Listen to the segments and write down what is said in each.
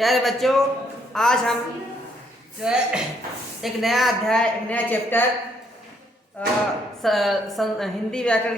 प्यारे बच्चों, आज हम जो है एक नया अध्याय, एक नया चैप्टर हिंदी व्याकरण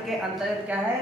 के अंतर्गत क्या है,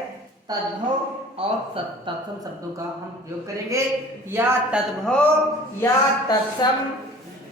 तद्भव और तत्सम शब्दों का हम प्रयोग करेंगे या तद्भव या तत्सम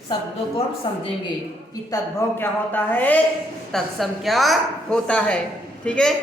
शब्दों को हम समझेंगे कि तद्भव क्या होता है, तत्सम क्या होता है। ठीक है,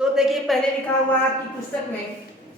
तो देखिए पहले लिखा हुआ है आपकी पुस्तक में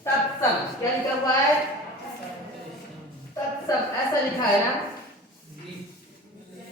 तत्सम। क्या लिखा हुआ है? तत्सम, ऐसा लिखा है ना।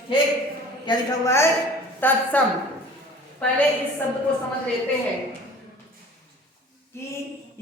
ठीक, क्या लिखा हुआ है? तत्सम। पहले इस शब्द को समझ लेते हैं कि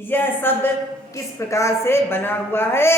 यह शब्द किस प्रकार से बना हुआ है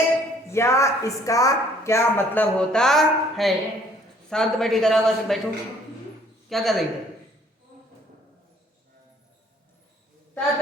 या इसका क्या मतलब होता है। शांत बैठे, जरा से बैठो। क्या कर रही थे? तत्,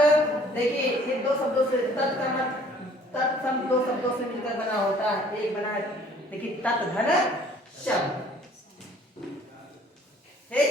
देखिए ये दो शब्दों से तत्सम दो शब्दों से मिलकर बना होता है। एक बना है देखिए तत् धन शब्द। ठीक,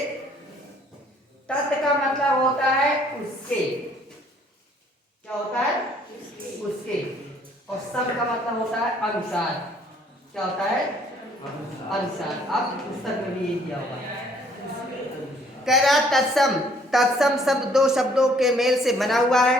तत् का मतलब होता है उसके। क्या होता है? उसके। और सब का मतलब होता है अनुसार। क्या होता है? अनुसार। अब पुस्तक में भी ये दिया हुआ है। कह रहा तत्सम, तत्सम शब्द दो शब्दों के मेल से बना हुआ है।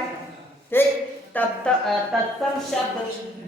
ठीक, तत्सम शब्द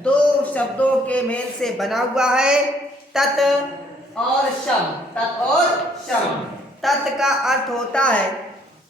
दो शब्दों के मेल से बना हुआ है, तत् और शम। तत् और शम। तत् का अर्थ होता है,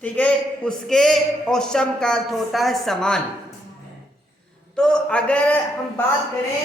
ठीक है, उसके, और शम का अर्थ होता है समान। तो अगर हम बात करें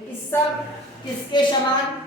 कि सब किसके समान,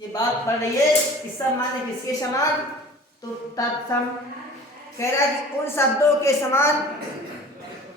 ये बात पढ़ रही है कि सब माने किसके समान, तो तत्सम कह रहा है कि उन शब्दों के समान,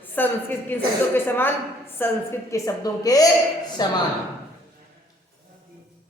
संस्कृत के शब्दों के समान, संस्कृत के शब्दों के समान,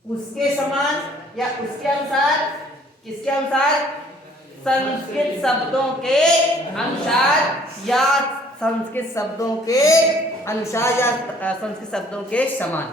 उसके समान या उसके अनुसार। किसके अनुसार? संस्कृत शब्दों के अनुसार या संस्कृत शब्दों के अनुसार या संस्कृत शब्दों के समान।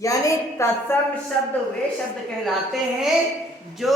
यानी तत्सम शब्द वे शब्द कहलाते हैं जो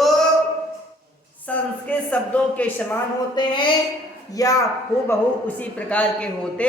संस्कृत शब्दों के समान होते हैं या हूबहू उसी प्रकार के होते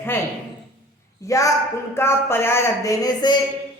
हैं, या उनका पर्याय रख देने से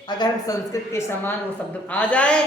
अगर हम संस्कृत के समान वो शब्द आ जाए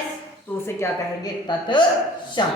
तो उसे क्या कहेंगे? तत्सम।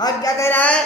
और क्या कह रहा है?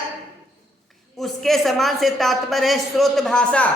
उसके समान से तात्पर्य है श्रोत भाषा।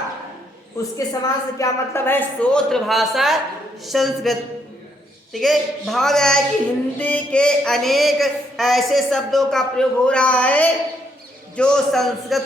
उसके समान से क्या मतलब है? श्रोत्र भाषा संस्कृत। ठीक है, भाव यह है कि हिंदी के अनेक ऐसे शब्दों का प्रयोग हो रहा है जो संस्कृत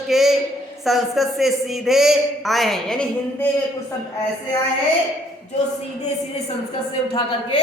से सीधे आए हैं। यानी हिंदी में कुछ शब्द ऐसे आए हैं जो सीधे सीधे संस्कृत से उठा करके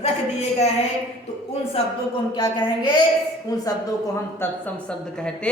रख दिए गए हैं, तो उन शब्दों को हम क्या कहेंगे? उन शब्दों को हम तत्सम शब्द कहते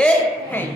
हैं।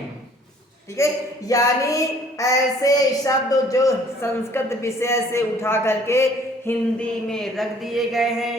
ठीक है, यानी ऐसे शब्द जो संस्कृत विषय से उठा करके हिंदी में रख दिए गए हैं,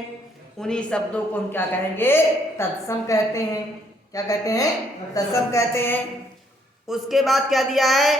उन्हीं शब्दों को हम क्या कहेंगे? तत्सम कहते हैं। क्या कहते हैं? तत्सम कहते हैं। उसके बाद क्या दिया है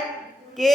कि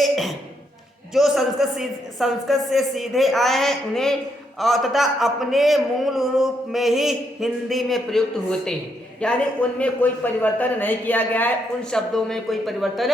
जो संस्कृत से सीधे आए हैं उन्हें तथा अपने मूल रूप में ही हिंदी में प्रयुक्त होते हैं। यानी उनमें कोई परिवर्तन नहीं किया गया है, उन शब्दों में कोई परिवर्तन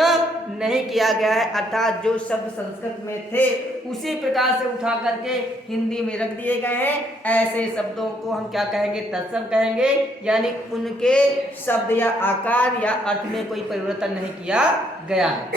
नहीं किया गया है, अर्थात जो शब्द संस्कृत में थे उसी प्रकार से उठा करके हिंदी में रख दिए गए हैं। ऐसे शब्दों को हम क्या कहेंगे? तत्सम कहेंगे। यानी उनके शब्द या आकार या अर्थ में कोई परिवर्तन नहीं किया गया है।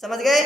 समझ गए?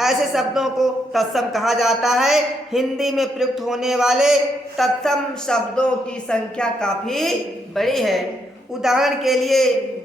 ऐसे शब्दों को तत्सम कहा जाता है। हिंदी में प्रयुक्त होने वाले तत्सम शब्दों की संख्या काफी बड़ी है। उदाहरण के लिए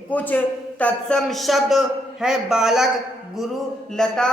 कुछ तत्सम शब्द है बालक, गुरु, लता,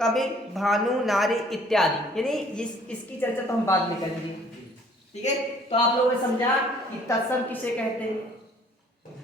कवि, भानु, नारी इत्यादि। यानी इसकी चर्चा तो हम बाद में करेंगे। ठीक है, तो आप लोगों ने समझा कि तत्सम किसे कहते हैं।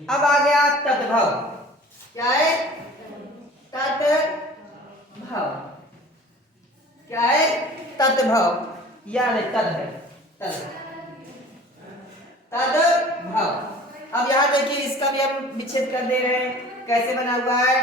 अब आ गया तद्भव। क्या है? तद्भव। क्या है? तद्भव। यानी तद है, तद्भव। अब यहां देखिए इसका भी हम विच्छेद कर दे रहे हैं। कैसे बना हुआ है?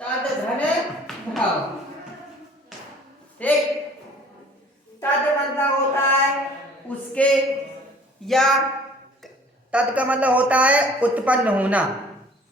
तद धन भव। ठीक, तद मतलब होता है उसके, या तद का मतलब होता है उत्पन्न होना।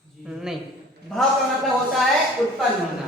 नहीं, भाव का मतलब होता है उत्पन्न होना।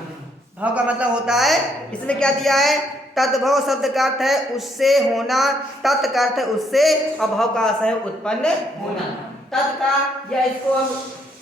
भाव का मतलब होता है, इसमें क्या दिया है, तद्भव शब्द का अर्थ है उससे होना, तत् का अर्थ है उससे, अभाव का अर्थ है उत्पन्न होना। तत् का या इसको हम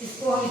इसको हम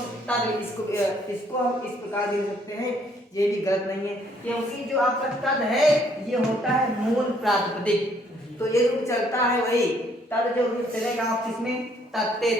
इस प्रकार दे सकते हैं, ये भी गलत नहीं है, क्योंकि जो आपका तद है ये होता है मूल प्रातिपदिक, तो ये रूप चलता है वही तद, जो रूप चलेगा आप किसमें, तत्ते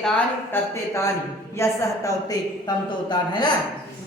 तानी या सह तौते तम तो तान है ना,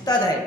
तद है,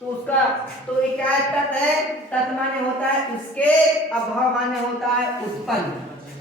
तो उसका तो ये क्या है, तत् है, तत् माने होता है उसके, अभाव माने होता है उत्पन्न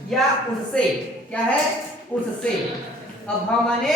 या उससे, क्या है, उससे, अभाव माने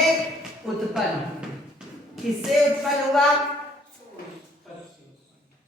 उत्पन्न, किससे उत्पन्न हुआ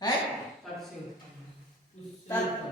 है,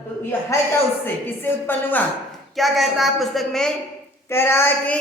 तो यह है क्या, उससे, किससे उत्पन्न हुआ, क्या कहता है पुस्तक में, कह रहा है कि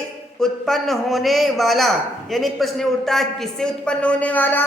उत्पन्न होने वाला, यानी प्रश्न उठता है किससे उत्पन्न होने वाला,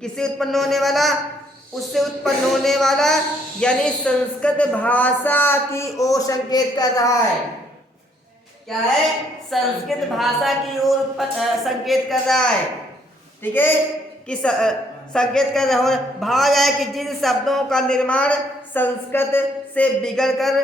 किससे उत्पन्न होने वाला, उससे उत्पन्न होने वाला, यानी संस्कृत भाषा की ओर संकेत कर रहा है, क्या है, संस्कृत भाषा की ओर संकेत कर रहा है, ठीक है, कि संकेत कर रहा है, भाव है कि जिन शब्दों का निर्माण संस्कृत से बिगड़ कर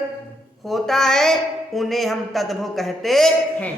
होता है उन्हें हम तद्भव कहते हैं,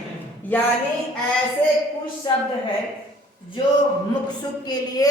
यानी ऐसे कुछ शब्द हैं जो मुख सुख के लिए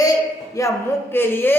या मुख के लिए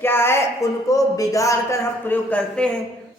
क्या है, उनको बिगाड़ कर हम प्रयोग करते हैं,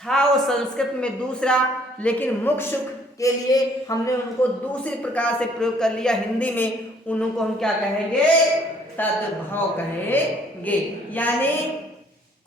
था वो संस्कृत में दूसरा, लेकिन मुख सुख के लिए हमने उनको दूसरी प्रकार से प्रयोग कर लिया हिंदी में, उनको हम क्या कहेंगे, तद्भव कहेंगे। यानी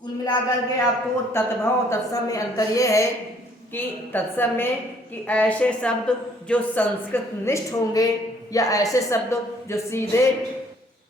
कुल मिलाकर के आपको तद्भव और तत्सम में अंतर ये है कि तत्सम में कि ऐसे शब्द जो संस्कृत निष्ठ होंगे या ऐसे शब्द जो सीधे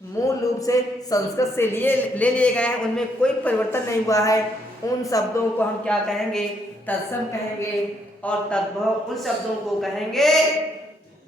मूल रूप से संस्कृत से ले लिए गए हैं, उनमें कोई परिवर्तन नहीं हुआ है, उन शब्दों को हम क्या कहेंगे, तत्सम कहेंगे, और तद्भव उन शब्दों को कहेंगे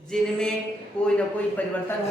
जिनमें कोई ना कोई परिवर्तन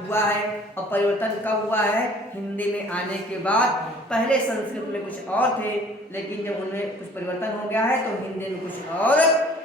हुआ है, और परिवर्तन कब हुआ है, हिंदी में आने के बाद, पहले संस्कृत में कुछ और थे, लेकिन जब उनमें कुछ परिवर्तन हो गया है तो हिंदी में कुछ और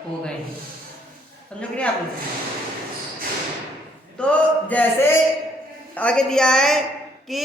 हो गए हैं, समझो कि नहीं आप लोग। तो जैसे आगे दिया है कि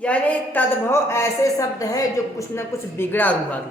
यानी तद्भव ऐसे शब्द है जो कुछ ना कुछ बिगड़ा हुआ है,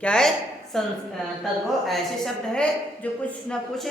क्या है, तद्भव ऐसे शब्द है जो कुछ ना कुछ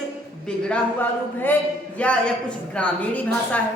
बिगड़ा हुआ रूप है, या कुछ ग्रामीणी भाषा है,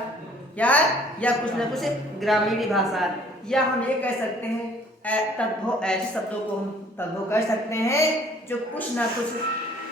या कुछ ना कुछ ग्रामीणी भाषा है, या हम ये कह सकते हैं तद्भव ऐसे शब्दों को हम तद्भव कह सकते हैं जो कुछ ना कुछ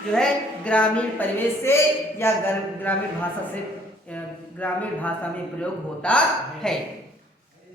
जो है ग्रामीण परिवेश से या ग्रामीण भाषा में प्रयोग होता है,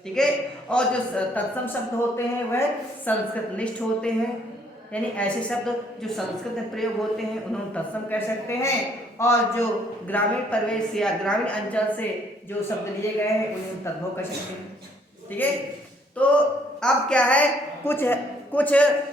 ठीक है। और जो तत्सम शब्द होते हैं वह संस्कृत निष्ठ होते हैं, यानी ऐसे शब्द जो संस्कृत में प्रयोग होते हैं उन्हें तत्सम कह सकते हैं, और जो ग्रामीण परिवेश या ग्रामीण अंचल से जो शब्द लिए गए हैं उन्हें तद्भव कह सकते हैं, ठीक है। तो अब क्या है, कुछ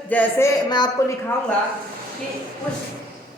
जैसे मैं आपको लिखाऊंगा कि कुछ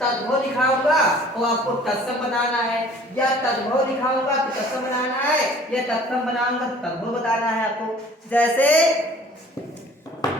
तद्भव लिखाऊंगा और आपको तत्सम बनाना है, या तद्भव लिखाऊंगा तो तत्सम बनाना है, या तत्सम बनाऊंगा तो तद्भव बताना है आपको। जैसे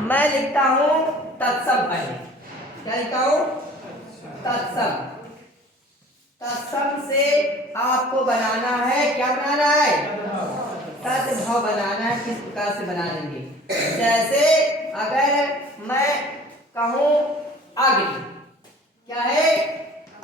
मैं लिखता हूं तत्सम, पहले क्या लिखता हूं, तत्सम, तत्सम से आपको बनाना है, क्या बनाना है, तद्भव बनाना है। किस प्रकार से बना लेंगे, जैसे अगर मैं कहूं अग्नि, क्या है,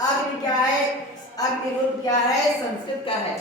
अग्नि क्या है, अग्नि रूप क्या है, संस्कृत क्या है,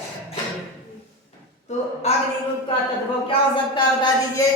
तो अग्नि रूप का तद्भव क्या हो सकता है, बता दीजिए,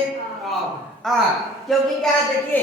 आग, क्योंकि क्या है, देखिए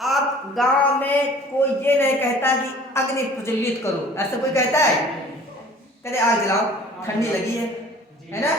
आप गांव में कोई ये नहीं कहता कि अग्नि प्रज्वलित करो, ऐसा कोई कहता है, कहते आग जलाओ ठंडी लगी है ना,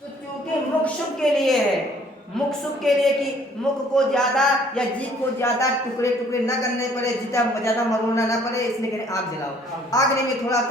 तो क्योंकि मुख सुख के लिए है, मुख सुख के लिए कि मुख को ज्यादा या जीभ को ज्यादा टुकड़े टुकड़े न करने पड़े, जितना ज्यादा मरोड़ना ना पड़े, इसलिए कहते आग जलाओ। आग में थोड़ा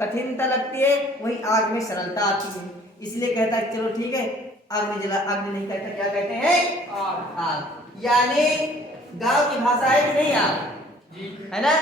कठिनता लगती है, वही आग में सरलता आती है, इसलिए कहता है चलो ठीक है आग में जला, आग में नहीं कहता, क्या कहते हैं, आग। यानी गांव की भाषा है कि नहीं आग, है ना,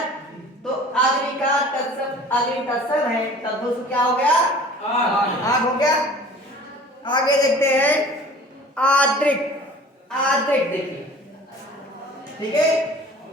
तो अग्नि का तत्सम, अग्नि तत्सम है, तद्भव क्या हो गया, आग हो गया। आगे देखते हैं आद्रिक, आद्रिक देखिए, ठीक है,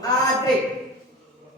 आद्रिक,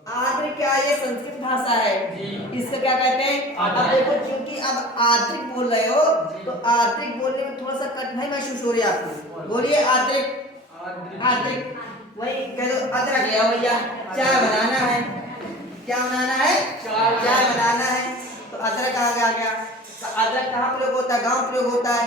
आर्द्रिक क्या है? ये संस्कृत भाषा है, इसका क्या कहते हैं? अब देखो, क्योंकि अब आर्द्रिक बोल रहे हो तो आर्द्रिक बोलने में थोड़ा सा कठिनाई महसूस हो रही है आपको। बोलिए आर्द्रिक। आर्द्रिक वही कह दो, अदरक ले आओ भैया, चाय बनाना है। क्या बनाना है? चाय बनाना है। तो अदरक कहाँ आ गया? तो अदरक कहाँ प्रयोग होता है? गाँव प्रयोग होता है,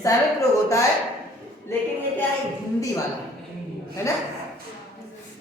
शहर में प्रयोग होता है। लेकिन ये क्या है? हिंदी वाला है ना।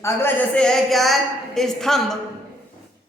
अगला जैसे है क्या है? स्तंभ।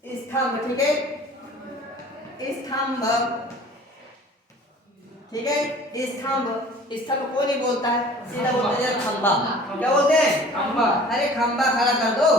स्तंभ, ठीक है, स्तंभ, ठीक है। स्तंभ, स्तंभ कोई नहीं बोलता है, सीधा बोलते हैं खंबा। क्या बोलते हैं? खंबा। अरे खंबा खड़ा कर दो।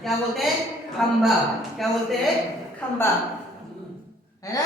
क्या बोलते हैं? खंबा। क्या बोलते हैं? खंबा, है ना।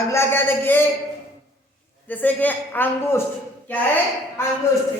अगला क्या देखिए, जैसे कि अंगुष्ठ। क्या है? अंगुष्ठ।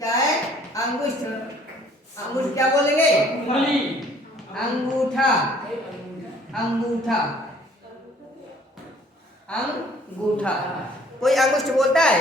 क्या है? अंगुष्ठ। अंगुष्ठ क्या बोलेंगे? अंगूठा। अंगूठा, अंगूठा। कोई अंगुष्ठ बोलता है?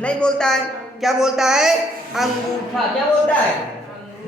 नहीं बोलता है। क्या बोलता है? अंगूठा। क्या बोलता है?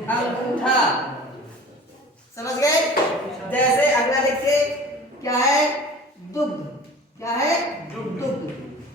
अंगूठा। समझ गए? जैसे अगला देखिए, क्या है? दुग्ध। क्या है? दुग्ध।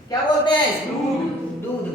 क्या बोलते हैं? दूध। दूध।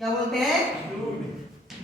क्या बोलते हैं?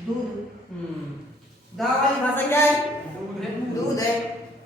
दूध। गाँव वाली भाषा क्या है? दूध है।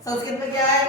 संस्कृत में क्या है?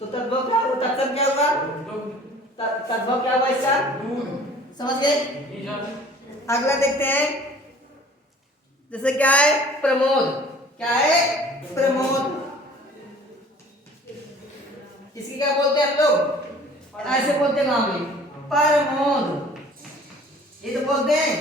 तो तद्भव क्या हुआ? तत्सम क्या हुआ? तद्भव क्या हुआ इसका? समझ गए? अगला देखते हैं, जैसे क्या है? प्रमोद। क्या है? प्रमोद। इसकी क्या बोलते हैं हम लोग? ऐसे बोलते हैं गाँव में, प्रमोद। ये तो बोलते हैं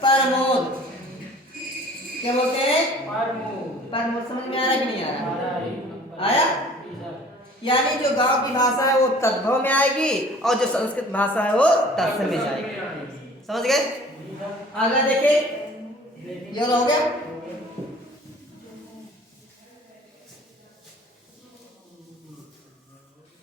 प्रमोद। क्या बोलते हैं? प्रमोद। समझ में आ रहा है कि नहीं आ रहा? आया? यानी जो गांव की भाषा है वो तद्भव में आएगी और जो संस्कृत भाषा है वो तत्सम में जाएगी। समझ गए? अगला देखिए, ये हो गया।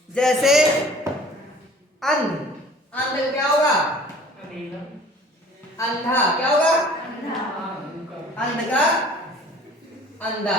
जैसे अंध। अंध का क्या होगा? अंधा। क्या होगा? अंध का अंधा।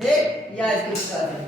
ठीक, या इसको कर दें।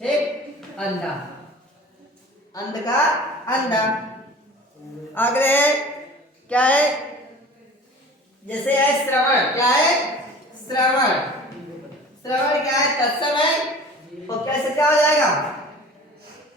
ठीक, अंधा। अंध का अंधा। अगले है क्या है? जैसे है श्रवण। क्या है? श्रवण। श्रवण क्या है? तत्सम है। और कैसे क्या हो जाएगा?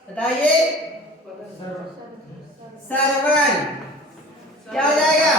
बताइए। श्रवण। क्या हो जाएगा?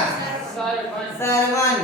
श्रवण।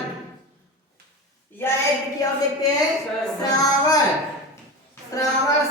या एक देखिए, आप देखते हैं श्रावण। श्रावण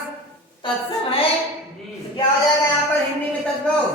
तत्सम है, तो क्या हो जाएगा यहाँ पर हिंदी में तद्भव?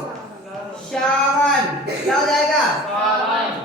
श्रावण। क्या हो जाएगा?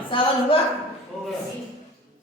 श्रावण हुआ।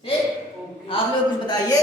ठीक, आप लोग कुछ बताइए।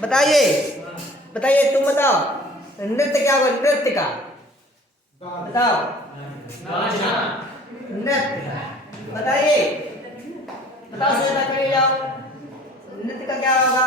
बताइए, बताइए, तुम बताओ। नृत्य क्या होगा? नृत्य का बताओ। नृत्य बताइए, बताओ, श्वेता करिए जाओ। नृत्य का क्या होगा?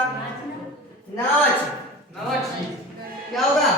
नाच। क्या होगा?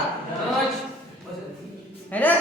है ना।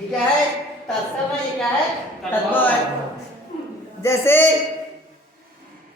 ये क्या है? तत्सम है। ये क्या है? तद्भव है। जैसे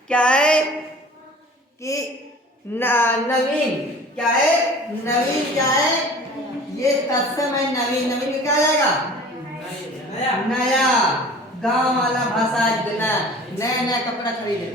क्या है कि नवीन। क्या है? नवीन क्या है? ये तत्सम है। नवीन। नवीन में क्या आ जाएगा? नया। गांव वाला भाषा। नया नया कपड़ा खरीदे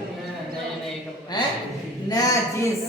हैं, नया जींस,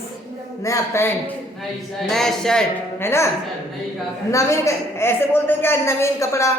नया पैंट, नया शर्ट, है ना। नवीन ऐसे बोलते हो क्या? नवीन कपड़ा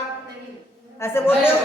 ऐसे बोलते हो।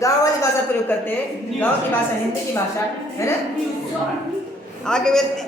गांव वाली भाषा प्रयोग करते हैं, गांव की भाषा हिंदी की भाषा, है ना। आगे बढ़ते,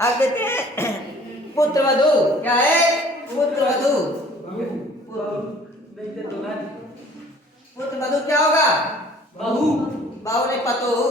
आगे बढ़ते हैं। पुत्र वधू। क्या है? पुत्र वधू। पुत्र वधू क्या होगा? बहू। बहू नहीं, पतोहू।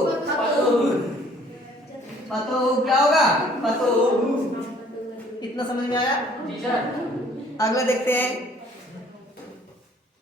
पतोहू क्या होगा? पतोहू। इतना समझ में आया? अगला देखते हैं।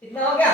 इतना हो गया?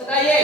बताइए,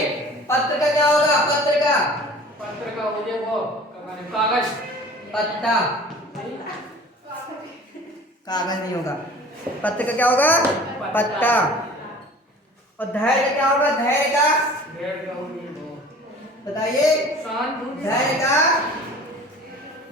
पत्र का क्या होगा? पत्र का हो जाए वो कागज। पत्ता। कागज नहीं होगा। पत्र का क्या होगा? पत्ता। और धैर्य का क्या होगा? धैर्य का बताइए। धैर्य का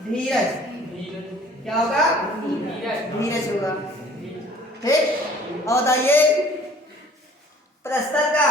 धीरज। क्या होगा? धीरज होगा। ठीक। और बताइए प्रस्तर का?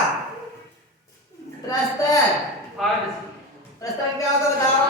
प्रस्तर प्रस्तर क्या होगा बताओ?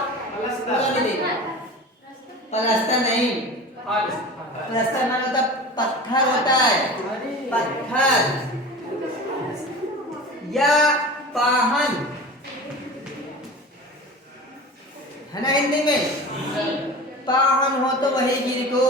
पलस्तर नहीं, प्रस्तर माने मतलब पत्थर होता है, पत्थर या पाहन है ना हिंदी में। पाहन हो तो वही गिर को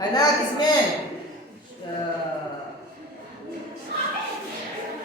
है ना, किसमें?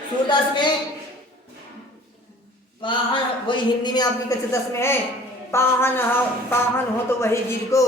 सूरदास में पाहन, वही हिंदी में आपकी कक्षा 10 में है। पाहन हो तो वही गिर को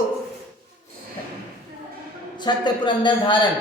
छत्र पुरंदर धारण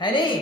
है नहीं।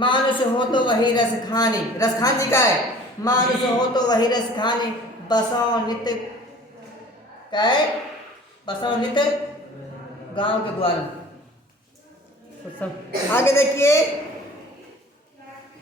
मानुष हो तो वही रस खानी, रस खान जी का है। मानुष हो तो वही रस खानी, बसों नित्य क्या है? बसों नित्य गांव के द्वार। आगे देखिए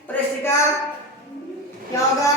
पृष्ठ का क्या होगा?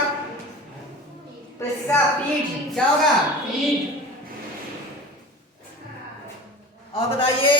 पृष्ठ का पीठ क्या होगा? पीठ। और बताइए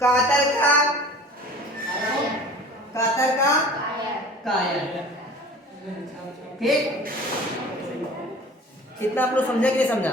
कातर का? कातर का कायर। ठीक। कितना आप लोग समझे कि नहीं समझा?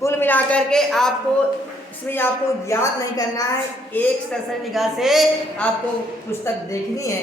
कुल मिलाकर के आपको इसमें आपको याद नहीं करना है, एक सरसरी निगाह से आपको पुस्तक देखनी है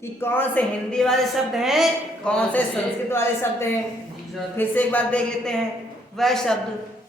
कि कौन से हिंदी वाले शब्द हैं, कौन से संस्कृत वाले शब्द हैं। फिर से एक बार देख लेते हैं। वह शब्द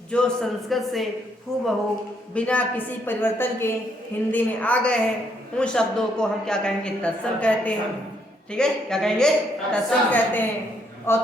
जो संस्कृत से हूबहू बिना किसी परिवर्तन के हिंदी में आ गए हैं, उन शब्दों को हम क्या कहेंगे? तत्सम कहते हैं। ठीक है, क्या कहेंगे? तत्सम कहते हैं। और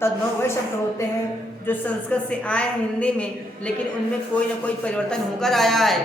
तद्भव वह शब्द होते हैं जो संस्कृत से आए हैं हिंदी में, लेकिन उनमें कोई ना कोई परिवर्तन होकर आया है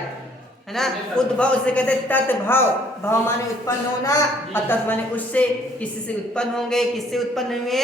ना। उद्भव से कहते हैं तत्भव। भव माने उत्पन्न होना और तत् माने उससे, किसी से उत्पन्न होंगे। किससे उत्पन्न हुए?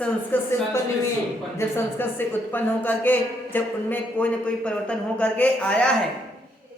संस्कृत से उत्पन्न हुए। जब संस्कृत से उत्पन्न होकर के जब उनमें कोई ना कोई परिवर्तन होकर के आया है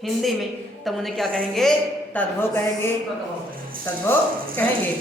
हिंदी में, तब उन्हें क्या कहेंगे? तद्भव कहेंगे। तद्भव कहेंगे।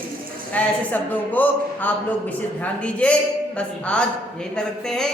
ऐसे शब्दों को आप लोग विशेष ध्यान दीजिए। बस आज यही तक रखते हैं।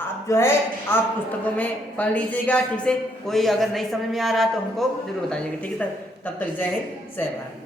आप जो है आप पुस्तकों में पढ़ लीजिएगा ठीक से। कोई अगर नहीं समझ में आ रहा तो हमको जरूर बताइएगा। ठीक है, तब तक जय हिंद, जय भारत।